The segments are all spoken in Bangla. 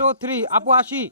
2 3 আপু আসি।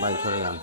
ভাই সরে যান।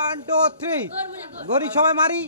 1 2 3 গড়ি সবাই মারি।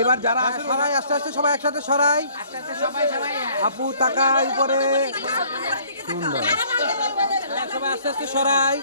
এবার যারা সরাই আস্তে আস্তে সবাই একসাথে সরাই। আপু তাকাই উপরে। সুন্দর। সবাই আস্তে আস্তে সরাই।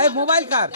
এই মোবাইল কার?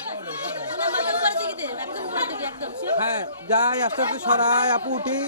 হ্যাঁ যাই আস্তে আস্তে সরাই। আপু উঠি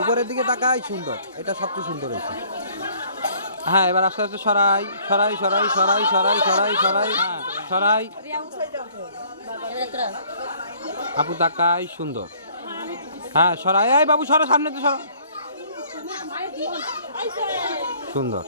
উপরের দিকে তাকাই। সুন্দর, এটা সবচেয়ে সুন্দর হয়েছে। হ্যাঁ এবার আস্তে আস্তে সরাই সরাই সরাই সরাই সরাই সরাই সরাই সরাই। আপু তাকাই। সুন্দর। হ্যাঁ সরাই। এই বাবু সরো, সামনে তো সরো। সুন্দর।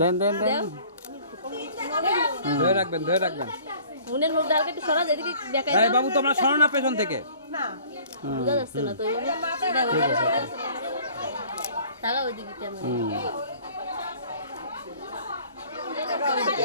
দেন দেন দেন, ধরে রাখবেন ধরে রাখবেন। বাবু তোমরা সরো না পেছন থেকে।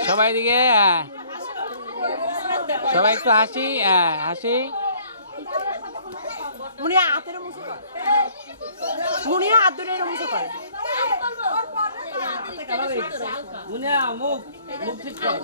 সবাই দিকে সবাই একটু হাসি। হাসি। মুখ ঠিক কর।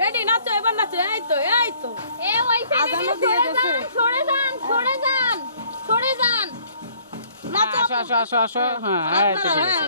রেডি নাচো, এবার নাচো। এই তো এই তো এ ওই সাইডে সরে যান সরে যান সরে যান। নাচো আসো আসো আসো আসো। হ্যাঁ এই তো ঠিক আছে।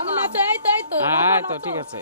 আমি নাচো। এই তো এই তো হ্যাঁ তো ঠিক আছে।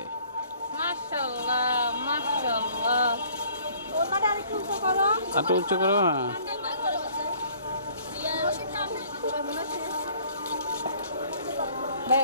মাশাআল্লাহ মাশাআল্লাহ। ওনাটা আরেকটু উঁচু করো। একটু উঁচু করো। হ্যাঁ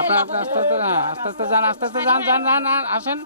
আপনার আস্তে আস্তে আস্তে আস্তে যান, আস্তে আস্তে যান যান যান আসেন।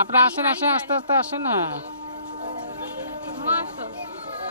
আপনার আসেন আসেন আস্তে আস্তে আসেন। হ্যাঁ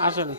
আসেন।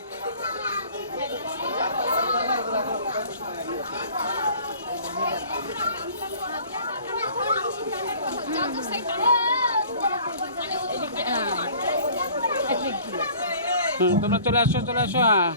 তোমরা চলে আসো চলে আসো। হ্যাঁ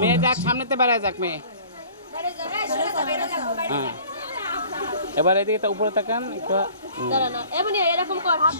মেয়ে যাক, সামনেতে বেড়ায় যাক মেয়ে। হ্যাঁ এবার এদিকে উপরে তাকান একটু। এরকম কর হাত